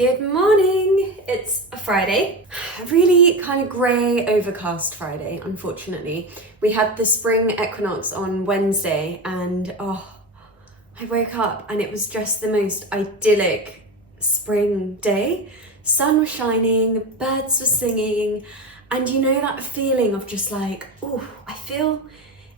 Good morning! It's a Friday. A really kind of grey, overcast Friday, unfortunately. We had the spring equinox on Wednesday and I woke up and it was just the most idyllic spring day. Sun was shining, birds were singing, and you know that feeling of just like,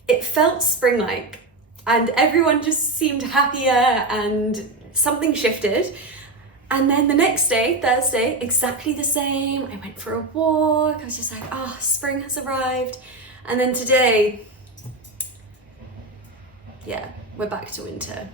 it felt spring-like, and everyone just seemed happier and something shifted. And then the next day, Thursday, exactly the same. I went for a walk. I was just like, spring has arrived. And then today, we're back to winter.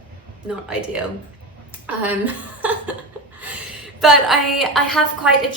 Not ideal. But I have quite a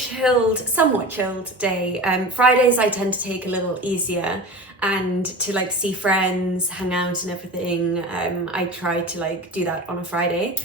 somewhat chilled day. Fridays I tend to take a little easier and to see friends, hang out and everything. I try to do that on a Friday.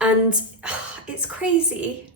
And it's crazy.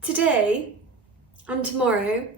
Today and tomorrow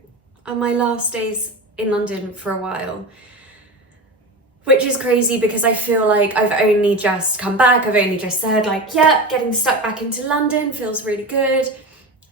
are my last days in London for a while, which is crazy because I feel like I've only just come back. I've only just said getting stuck back into London feels really good.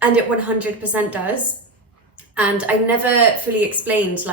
And it 100% does. And I never fully explained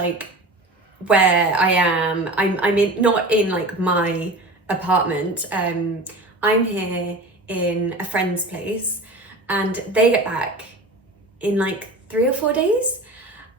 where I am. I'm not in my apartment. I'm here in a friend's place and they get back in 3 or 4 days,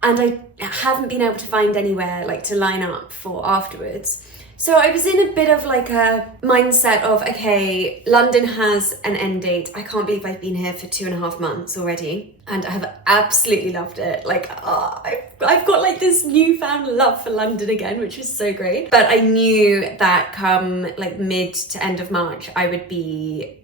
and I haven't been able to find anywhere to line up for afterwards. So I was in a bit of a mindset of, okay, London has an end date. I can't believe I've been here for 2.5 months already and I have absolutely loved it. I've got this newfound love for London again, which is so great. But I knew that come mid to end of March, I would be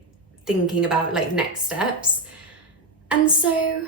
thinking about next steps. And so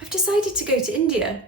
I've decided to go to India.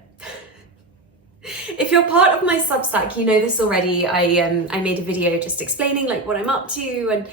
If you're part of my Substack, you know this already. I made a video just explaining what I'm up to, and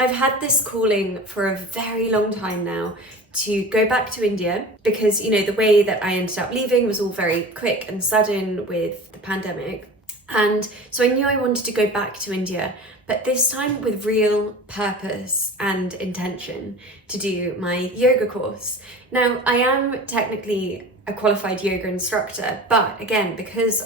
I've had this calling for a very long time now to go back to India because, the way that I ended up leaving was all very quick and sudden with the pandemic. And so I knew I wanted to go back to India, but this time with real purpose and intention to do my yoga course. Now, I am technically a qualified yoga instructor, but again, because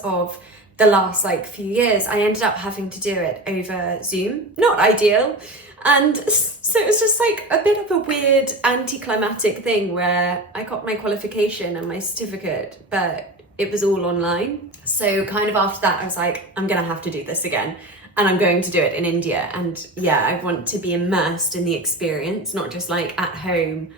of the last few years, I ended up having to do it over Zoom. Not ideal. And so it was just a bit of a weird anticlimactic thing where I got my qualification and my certificate, but it was all online. So kind of after that, I was like, I'm gonna have to do this again. And I'm going to do it in India. And I want to be immersed in the experience, not just at home,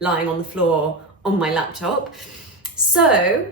lying on the floor on my laptop. So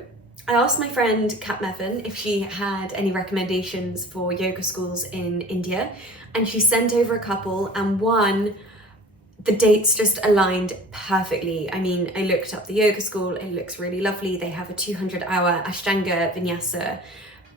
I asked my friend Kat Mevin if she had any recommendations for yoga schools in India. And she sent over a couple, and one, the dates just aligned perfectly. I mean, I looked up the yoga school, it looks really lovely. They have a 200-hour Ashtanga Vinyasa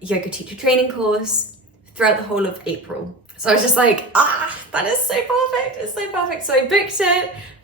yoga teacher training course throughout the whole of April. So I was just like, that is so perfect, it's so perfect. So I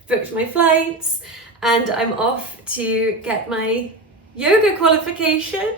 booked my flights, and I'm off to get my yoga qualification.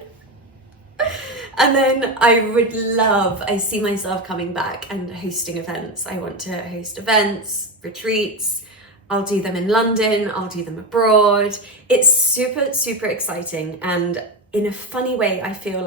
And then I see myself coming back and hosting events. I want to host events, retreats. I'll do them in London, I'll do them abroad. It's super, super exciting. And in a funny way, I feel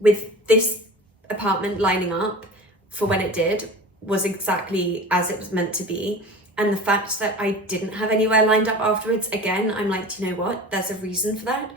with this apartment lining up for when it did was exactly as it was meant to be. And the fact that I didn't have anywhere lined up afterwards, again, I'm do you know what? There's a reason for that.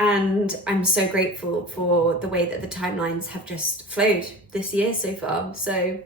And I'm so grateful for the way that the timelines have just flowed this year so far. So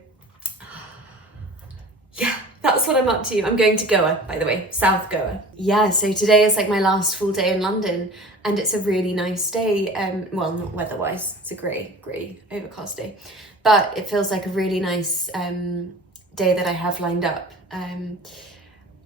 that's what I'm up to. I'm going to Goa, by the way, South Goa. So today is my last full day in London, and it's a really nice day. Well, not weather-wise, it's a grey, overcast day. But it feels like a really nice day that I have lined up. I'm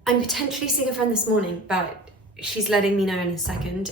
potentially seeing a friend this morning, but she's letting me know in a second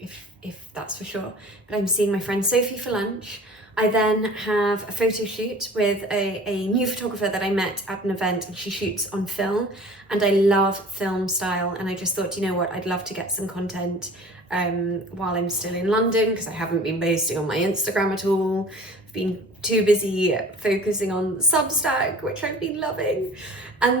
if that's for sure. But I'm seeing my friend Sophie for lunch. I then have a photo shoot with a new photographer that I met at an event, and she shoots on film, and I love film style. And I just thought, you know what, I'd love to get some content while I'm still in London, because I haven't been posting on my Instagram at all. I've been too busy focusing on Substack, which I've been loving. And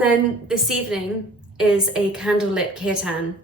then this evening is a candlelit kirtan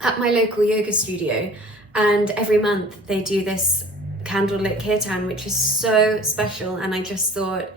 at my local yoga studio, and every month they do this candlelit kirtan, which is so special, and I just thought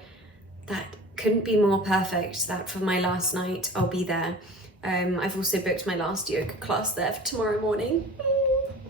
that couldn't be more perfect that for my last night I'll be there. I've also booked my last yoga class there for tomorrow morning.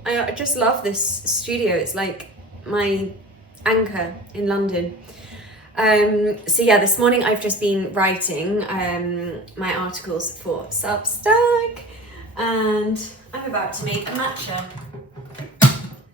I just love this studio. It's like my anchor in London. So yeah, this morning I've just been writing my articles for Substack, and I'm about to make a matcha.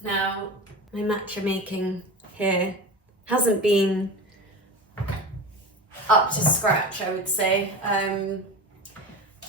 Now, my matcha making here hasn't been up to scratch, I would say.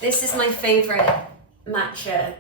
This is my favourite matcha.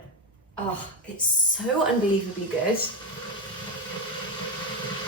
Oh, it's so unbelievably good.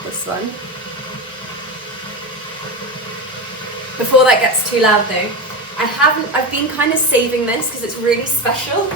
This one. Before that gets too loud though, I've been kind of saving this because it's really special.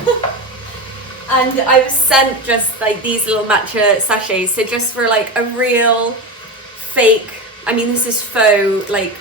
And I was sent just like these little matcha sachets, so just for like a real fake, I mean this is faux like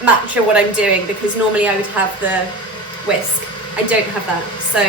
matcha what I'm doing, because normally I would have the whisk. I don't have that, so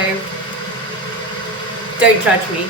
don't judge me.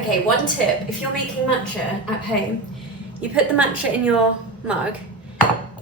Okay, one tip, if you're making matcha at home, you put the matcha in your mug.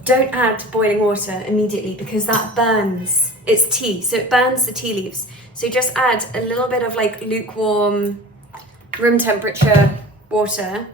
Don't add boiling water immediately because that burns. It's tea, so it burns the tea leaves. So just add a little bit of like lukewarm, room temperature water.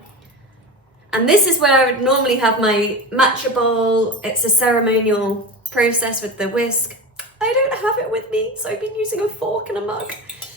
And this is where I would normally have my matcha bowl. It's a ceremonial process with the whisk. I don't have it with me, so I've been using a fork and a mug.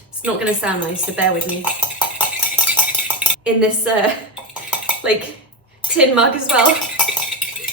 It's not gonna sound nice, so bear with me. In this like tin mug as well.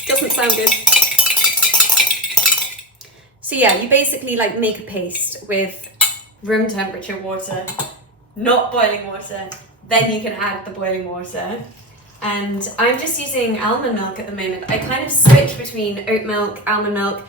Doesn't sound good. So yeah, you basically like make a paste with room temperature water, not boiling water. Then you can add the boiling water. And I'm just using almond milk at the moment. I kind of switch between oat milk, almond milk.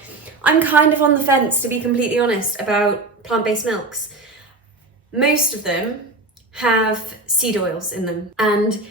I'm kind of on the fence, to be completely honest, about plant-based milks. Most of them have seed oils in them. And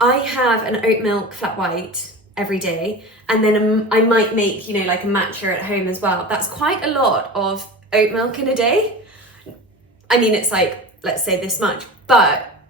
I have an oat milk flat white every day, and then I might make, you know, like a matcha at home as well. That's quite a lot of oat milk in a day. I mean, it's like, let's say this much, but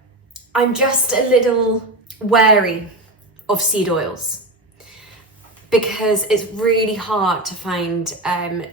I'm just a little wary of seed oils because it's really hard to find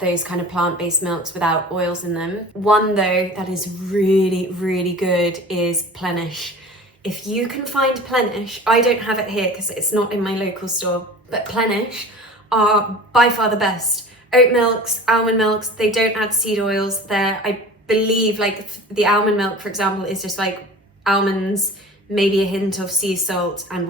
those kind of plant-based milks without oils in them. One though that is really, really good is Plenish. If you can find Plenish, I don't have it here because it's not in my local store, but Plenish are by far the best. Oat milks, almond milks, they don't add seed oils. They're, I believe, like the almond milk, for example, is just like almonds, maybe a hint of sea salt and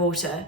water.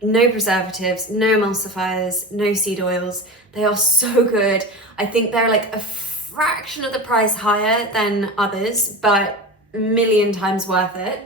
No preservatives, no emulsifiers, no seed oils. They are so good. I think they're like a fraction of the price higher than others, but a million times worth it.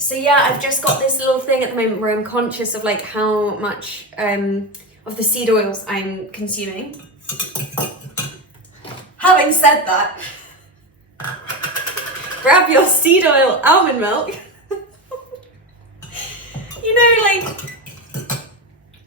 So yeah, I've just got this little thing at the moment where I'm conscious of like how much of the seed oils I'm consuming. Having said that, grab your seed oil almond milk. You know, like,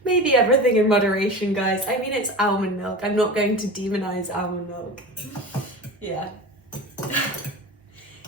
maybe everything in moderation, guys. I mean, it's almond milk. I'm not going to demonize almond milk. Yeah.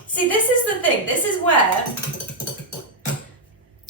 See, this is the thing. This is where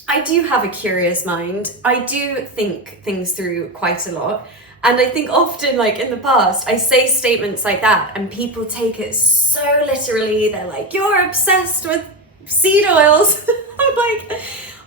I do have a curious mind. I do think things through quite a lot. And I think often, like in the past, I say statements like that and people take it so literally. They're like, you're obsessed with seed oils. I'm like,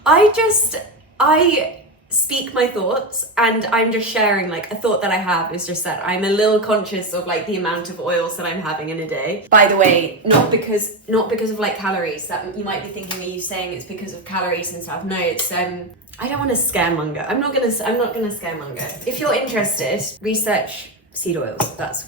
I speak my thoughts, and I'm just sharing like a thought that I have is just that I'm a little conscious of like the amount of oils that I'm having in a day. By the way, not because of like calories. That you might be thinking, are you saying it's because of calories and stuff? No, it's I don't want to scaremonger. I'm not gonna scaremonger. If you're interested, research seed oils. That's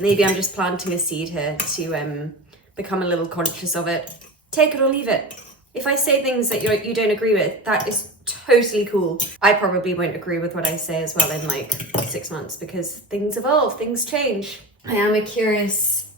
maybe I'm just planting a seed here to become a little conscious of it. Take it or leave it. If I say things that you don't agree with, that is totally cool. I probably won't agree with what I say as well in like 6 months because things evolve, things change. I am a curious,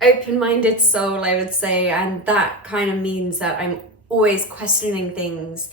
open-minded soul, I would say, and that kind of means that I'm always questioning things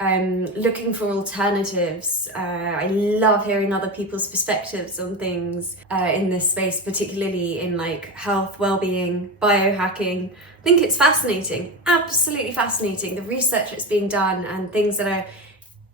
looking for alternatives. I love hearing other people's perspectives on things in this space, particularly in like health, well-being, biohacking. I think it's fascinating, absolutely fascinating, the research that's being done and things that are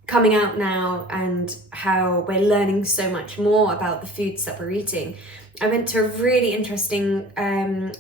coming out now, and how we're learning so much more about the foods that we're eating. I went to a really interesting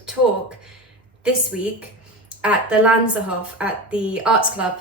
talk this week at the Lanzerhof at the Arts Club,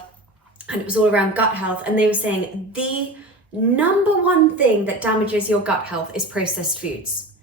and it was all around gut health, and they were saying the number one thing that damages your gut health is processed foods.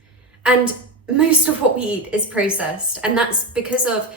And most of what we eat is processed, and that's because of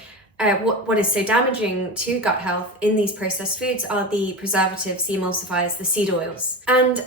what is so damaging to gut health in these processed foods are the preservatives, the emulsifiers, the seed oils. And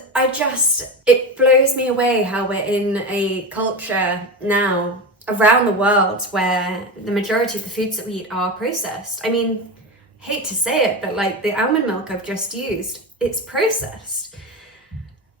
it blows me away how we're in a culture now around the world where the majority of the foods that we eat are processed. I mean, hate to say it, but like the almond milk I've just used, it's processed.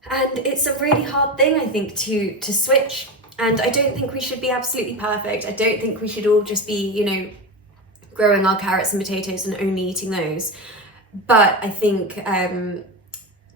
And it's a really hard thing, I think, to switch. And I don't think we should be absolutely perfect. I don't think we should all just be, growing our carrots and potatoes and only eating those. But I think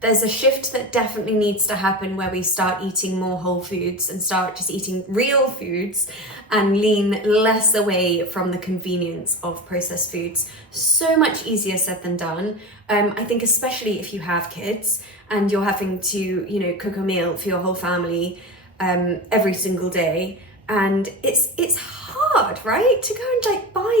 there's a shift that definitely needs to happen where we start eating more whole foods and start just eating real foods and lean less away from the convenience of processed foods. So much easier said than done. I think especially if you have kids and you're having to, cook a meal for your whole family every single day. And it's hard, right? To go and buy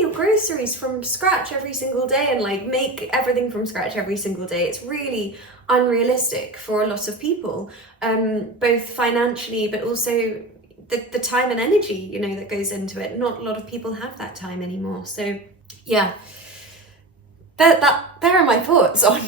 your groceries from scratch every single day and make everything from scratch every single day. It's really unrealistic for a lot of people, both financially, but also the time and energy, that goes into it. Not a lot of people have that time anymore. So yeah, there are my thoughts on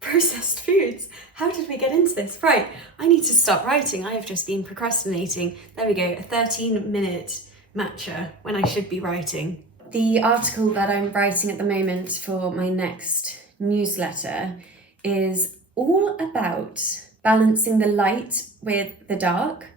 processed foods. How did we get into this? Right, I need to start writing. I have just been procrastinating. There we go, a 13-minute matcha when I should be writing. The article that I'm writing at the moment for my next newsletter is all about balancing the light with the dark.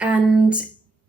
And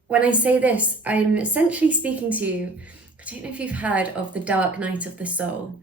when I say this, I'm essentially speaking to, I don't know if you've heard of the dark night of the soul.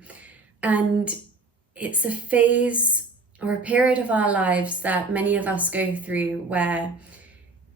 And it's a phase or a period of our lives that many of us go through where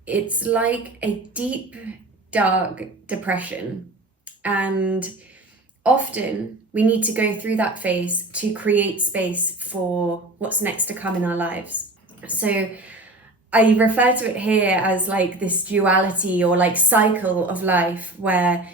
it's like a deep, dark depression. And often we need to go through that phase to create space for what's next to come in our lives. So I refer to it here as this duality or cycle of life where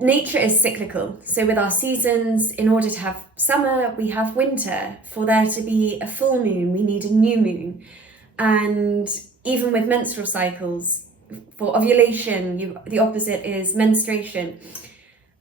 nature is cyclical. So with our seasons, in order to have summer, we have winter. For there to be a full moon, we need a new moon. And even with menstrual cycles, for ovulation, the opposite is menstruation.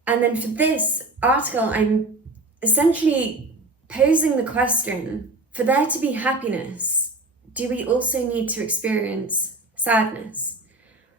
And then for this article, I'm essentially posing the question, for there to be happiness, do we also need to experience sadness?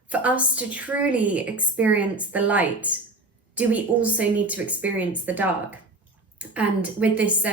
For us to truly experience the light, do we also need to experience the dark? And with this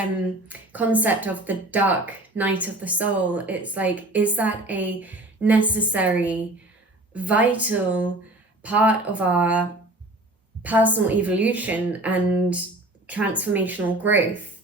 concept of the dark night of the soul, it's is that a necessary, vital part of our personal evolution and transformational growth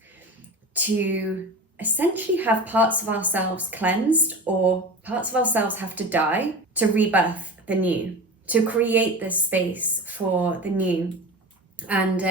to essentially have parts of ourselves cleansed, or parts of ourselves have to die to rebirth the new, to create this space for the new? And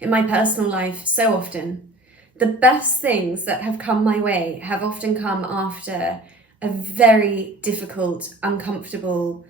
in my personal life, so often, the best things that have come my way have often come after a very difficult, uncomfortable,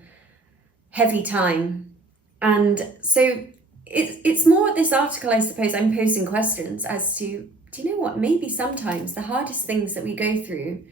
heavy time. And so it's more this article, I suppose, I'm posing questions as to, do you know what, maybe sometimes the hardest things that we go through,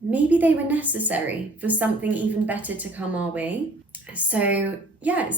maybe they were necessary for something even better to come our way. So yeah,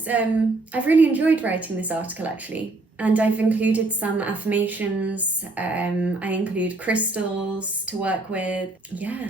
I've really enjoyed writing this article actually, and I've included some affirmations. I include crystals to work with. Yeah,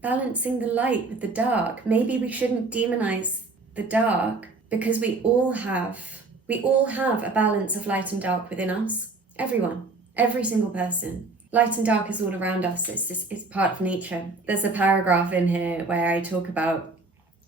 balancing the light with the dark. Maybe we shouldn't demonize the dark, because we all have a balance of light and dark within us. Everyone, every single person. Light and dark is all around us. It's part of nature. There's a paragraph in here where I talk about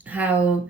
how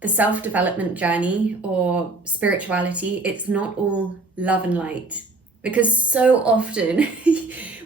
the self-development journey or spirituality, it's not all love and light. Because so often,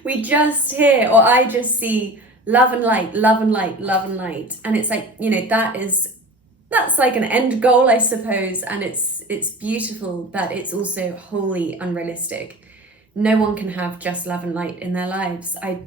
we just hear, or I just see love and light, love and light, love and light. And it's like, you know, that's like an end goal, I suppose. And it's beautiful, but it's also wholly unrealistic. No one can have just love and light in their lives. I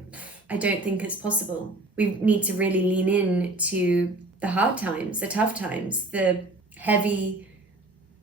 don't think it's possible. We need to really lean in to the hard times, the tough times, the heavy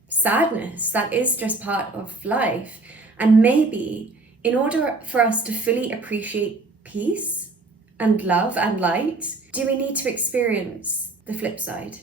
sadness that is just part of life. And maybe in order for us to fully appreciate peace and love and light, do we need to experience the flip side?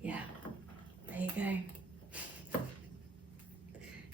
Yeah, there you go.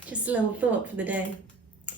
Just a little thought for the day.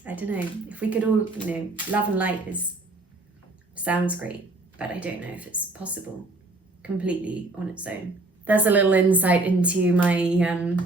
I don't know, if we could all, you know, love and light sounds great, but I don't know if it's possible completely on its own. There's a little insight into my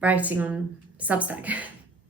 writing on Substack.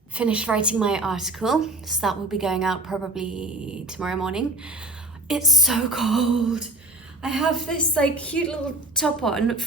Finished writing my article, so that will be going out probably tomorrow morning. It's so cold. I have this like cute little top on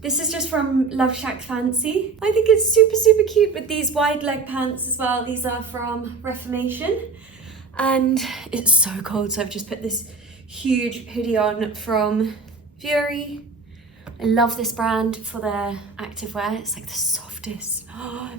this is just from Love Shack Fancy. I think it's super, super cute with these wide leg pants as well. These are from Reformation. And it's so cold, so I've just put this huge hoodie on from Fury. I love this brand for their activewear. It's like the softest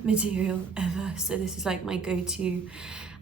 material ever. So this is like my go-to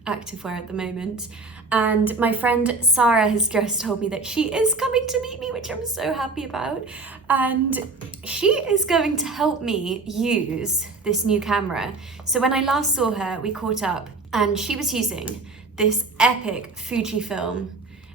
activewear at the moment. And my friend Sarah has just told me that she is coming to meet me, which I'm so happy about. And she is going to help me use this new camera. So when I last saw her, we caught up and she was using this epic Fujifilm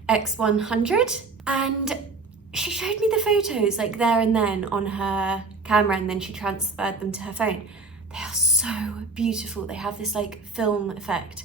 X100. And she showed me the photos like there and then on her camera, and then she transferred them to her phone. They are so beautiful. They have this like film effect.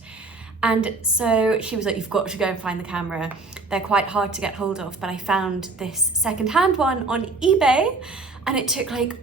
And so she was like, you've got to go and find the camera. They're quite hard to get hold of, but I found this secondhand one on eBay, and it took like,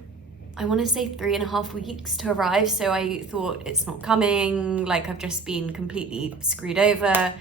I want to say 3.5 weeks to arrive. So I thought it's not coming, like I've just been completely screwed over.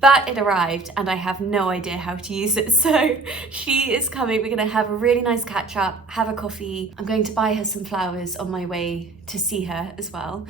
But it arrived and I have no idea how to use it. So she is coming. We're gonna have a really nice catch up, have a coffee. I'm going to buy her some flowers on my way to see her as well,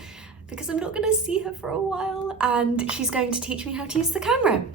because I'm not gonna see her for a while, and she's going to teach me how to use the camera.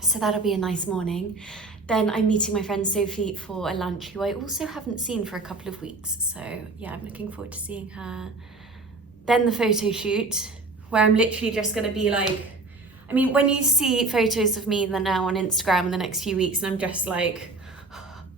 So that'll be a nice morning. Then I'm meeting my friend Sophie for a lunch, who I also haven't seen for a couple of weeks. So yeah, I'm looking forward to seeing her. Then the photo shoot, where I'm literally just gonna be like, I mean, when you see photos of me now on Instagram in the next few weeks and I'm just like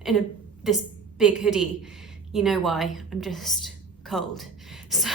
in this big hoodie, you know why, I'm just cold. So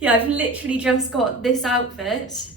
yeah, I've literally just got this outfit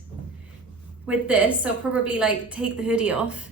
with this, so I'll probably like take the hoodie off.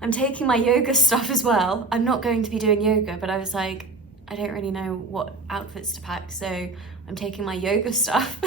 I'm taking my yoga stuff as well. I'm not going to be doing yoga, but I was like, I don't really know what outfits to pack, so I'm taking my yoga stuff.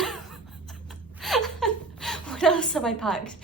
What else have I packed?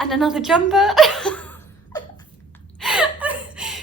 And another jumper.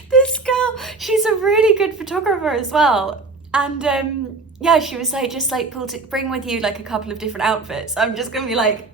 This girl, she's a really good photographer as well. And yeah, she was like, just like bring with you like a couple of different outfits. I'm just gonna be like,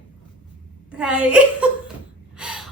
hey.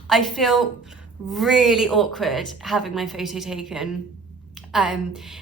I feel really awkward having my photo taken,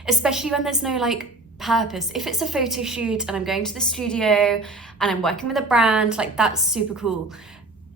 especially when there's no like purpose. If it's a photo shoot and I'm going to the studio and I'm working with a brand, like that's super cool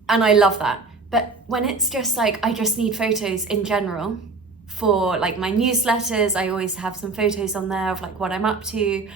and I love that. But when it's just like, I just need photos in general for like my newsletters, I always have some photos on there of like what I'm up to.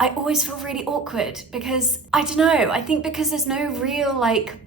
I always feel really awkward because I don't know, I think because there's no real like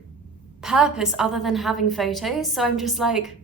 purpose other than having photos. So I'm just like,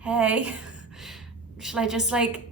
hey, should I just like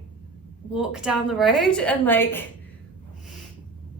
walk down the road and like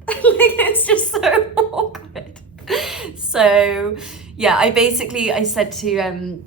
it's just so awkward. So yeah, I said to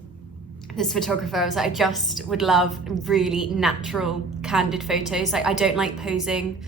this photographer, I was like, I just would love really natural, candid photos. Like I don't like posing.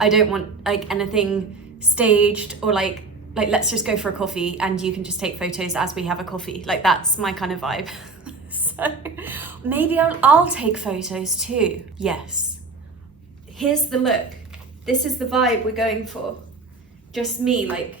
I don't want like anything staged or like let's just go for a coffee and you can just take photos as we have a coffee. Like that's my kind of vibe. So maybe I'll take photos too. Yes. Here's the look. This is the vibe we're going for. Just me, like,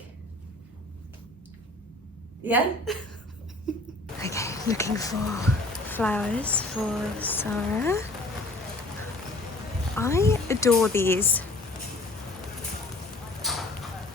yeah? Okay, looking for flowers for Sarah. I adore these.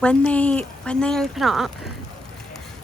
When they open up,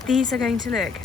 These are going to look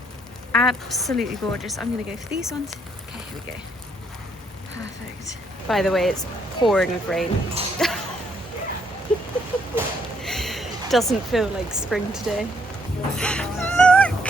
absolutely gorgeous. I'm gonna go for these ones. Okay, here we go. Perfect. By the way, it's pouring with rain. Doesn't feel like spring today. Look!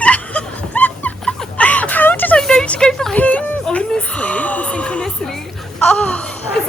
How did I know to go for pink? Honestly, the synchronicity. Oh, It's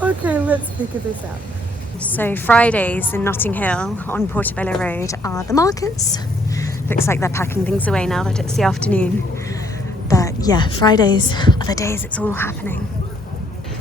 unreal. Okay, let's figure this out. so Fridays in Notting Hill on Portobello Road are the markets. Looks like they're packing things away now that it's the afternoon. But yeah, Fridays are the days it's all happening.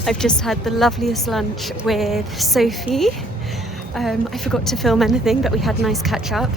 I've just had the loveliest lunch with Sophie. I forgot to film anything, but we had a nice catch up.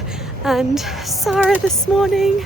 And Sarah this morning,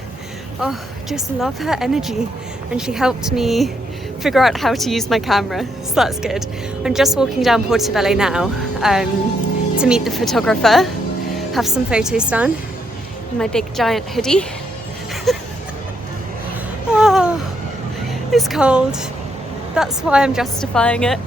oh, just love her energy. And she helped me figure out how to use my camera, so that's good. I'm just walking down Portobello now to meet the photographer, have some photos done in my big giant hoodie. Oh, it's cold. That's why I'm justifying it.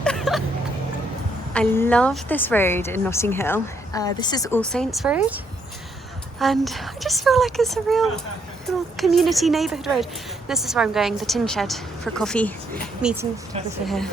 I love this road in Notting Hill. This is All Saints Road. And I just feel like it's a real little community neighbourhood road. This is where I'm going, the Tin Shed, for a coffee meeting with her here.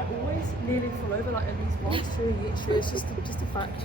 Always nearly fall over like at least once during each year. It's just a fact.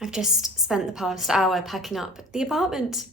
I've just spent the past hour packing up the apartment.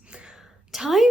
Time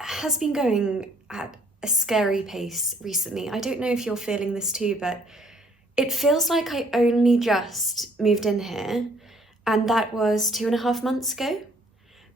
has been going at a scary pace recently. I don't know if you're feeling this too, but it feels like I only just moved in here, and that was 2.5 months ago.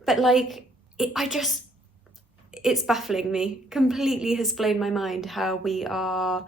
But like, it's baffling me. Completely has blown my mind how we are,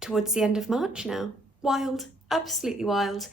towards the end of March now. Wild, absolutely wild.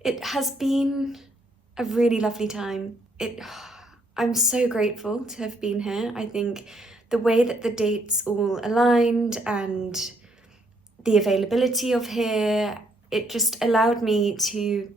It has been a really lovely time. I'm so grateful to have been here. I think the way that the dates all aligned and the availability of here, it just allowed me to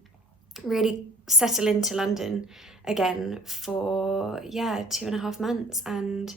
really settle into London again for 2.5 months, and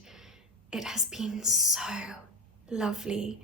it has been so lovely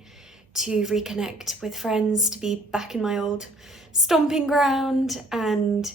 to reconnect with friends, to be back in my old stomping ground. And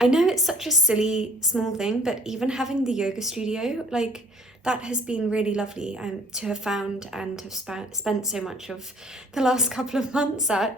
I know it's such a silly small thing, but even having the yoga studio, like, that has been really lovely to have found and have spent so much of the last couple of months at.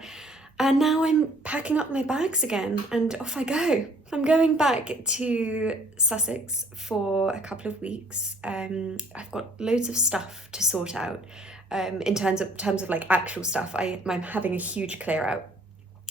And now I'm packing up my bags again and off I go. I'm going back to Sussex for a couple of weeks. I've got loads of stuff to sort out. In terms of like actual stuff, I'm having a huge clear out.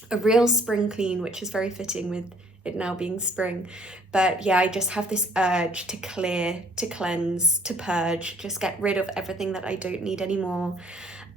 A real spring clean, which is very fitting with it now being spring. But yeah, I just have this urge to clear, to cleanse, to purge, just get rid of everything that I don't need anymore.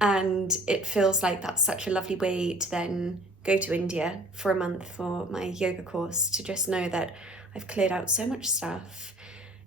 And it feels like that's such a lovely way to then go to India for a month for my yoga course, to just know that I've cleared out so much stuff.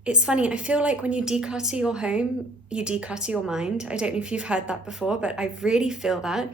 It's funny, I feel like when you declutter your home, you declutter your mind. I don't know if you've heard that before, but I really feel that.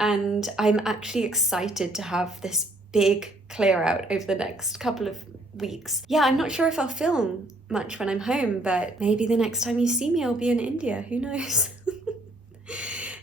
And I'm actually excited to have this big clear out over the next couple of weeks. Yeah, I'm not sure if I'll film much when I'm home, but maybe the next time you see me, I'll be in India. Who knows?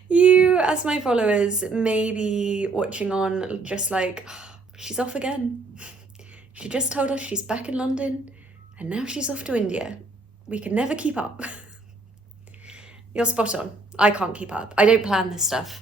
You, as my followers, may be watching on just like, oh, she's off again. She just told us she's back in London and now she's off to India. We can never keep up. You're spot on. I can't keep up. I don't plan this stuff.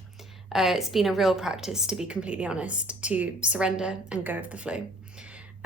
It's been a real practice, to be completely honest, to surrender and go with the flow.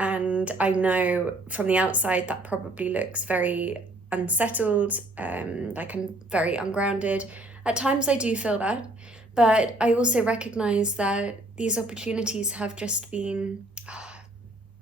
And I know from the outside that probably looks very unsettled, like I'm very ungrounded. At times I do feel that, but I also recognise that these opportunities have just been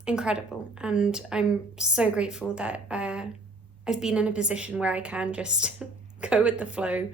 incredible, and I'm so grateful that I've been in a position where I can just go with the flow.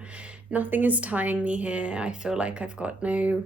Nothing is tying me here. I feel like I've got no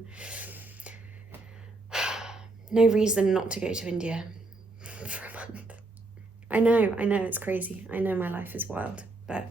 reason not to go to India for a month. I know it's crazy. I know my life is wild, but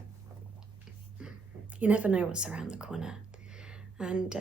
you never know what's around the corner. And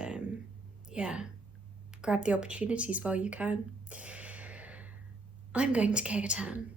grab the opportunities while you can. I'm going to Kyrgyzstan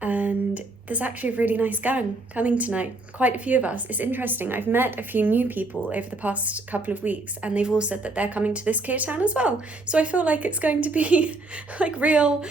and there's actually a really nice gang coming tonight, quite a few of us. It's interesting, I've met a few new people over the past couple of weeks, and they've all said that they're coming to this kirtan as well. So I feel like it's going to be like real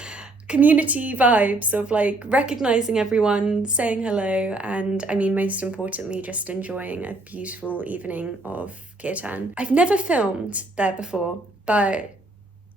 community vibes of like recognizing everyone, saying hello, and I mean, most importantly, just enjoying a beautiful evening of kirtan. I've never filmed there before, but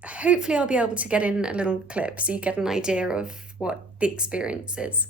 hopefully I'll be able to get in a little clip so you get an idea of what the experience is.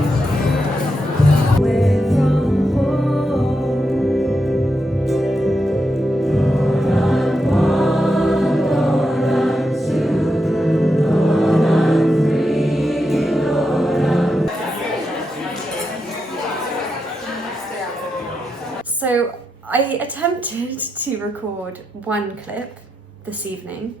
So I attempted to record one clip this evening.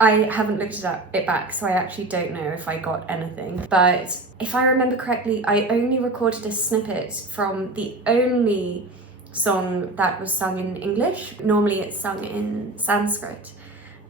I haven't looked it back, so I actually don't know if I got anything. But if I remember correctly, I only recorded a snippet from the only song that was sung in English. Normally it's sung in Sanskrit.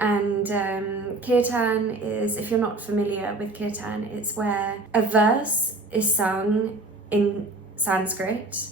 And kirtan is, if you're not familiar with kirtan, it's where a verse is sung in Sanskrit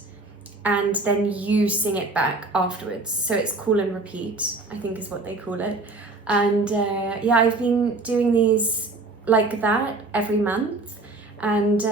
and then you sing it back afterwards. So it's call and repeat, I think is what they call it. And yeah, I've been doing these like that every month. And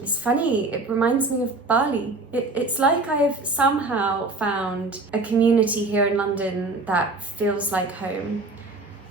it's funny, it reminds me of Bali. It's like I've somehow found a community here in London that feels like home.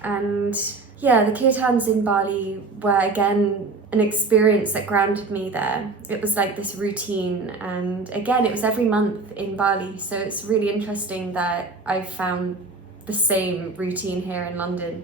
And yeah, the kirtans in Bali were again an experience that grounded me there. It was like this routine, and again, it was every month in Bali. So it's really interesting that I've found the same routine here in London,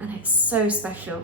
and it's so special.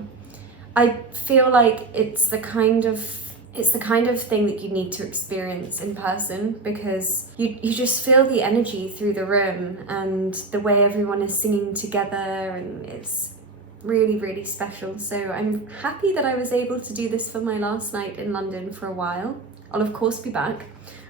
I feel like it's the kind of thing that you need to experience in person, because you just feel the energy through the room and the way everyone is singing together, and it's really, really special. So I'm happy that I was able to do this for my last night in London for a while. I'll of course be back.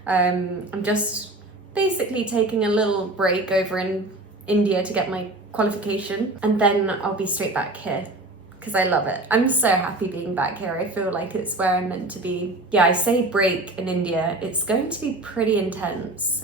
I'm just basically taking a little break over in India to get my qualification, and then I'll be straight back here because I love it. I'm so happy being back here. I feel like it's where I'm meant to be. Yeah, I say break in India. It's going to be pretty intense,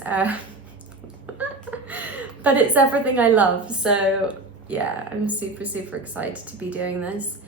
but it's everything I love. So yeah, I'm super, super excited to be doing this.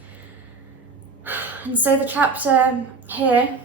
And so the chapter here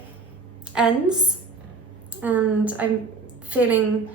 ends, and I'm feeling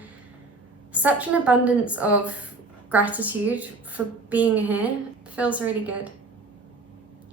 such an abundance of gratitude for being here. It feels really good.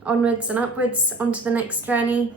Onwards and upwards onto the next journey.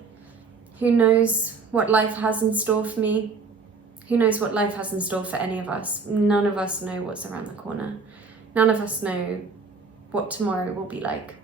Who knows what life has in store for me? Who knows what life has in store for any of us? None of us know what's around the corner. None of us know what tomorrow will be like.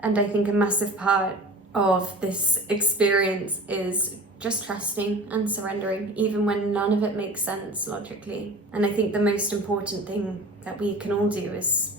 And I think a massive part of this experience is just trusting and surrendering, even when none of it makes sense logically. And I think the most important thing that we can all do is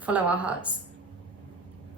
follow our hearts.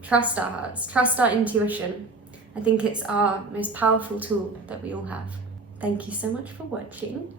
Trust our hearts, trust our intuition. I think it's our most powerful tool that we all have. Thank you so much for watching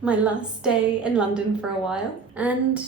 my last day in London for a while, and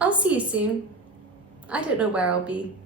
I'll see you soon. I don't know where I'll be.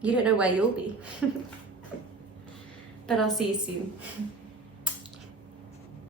You don't know where you'll be. But I'll see you soon.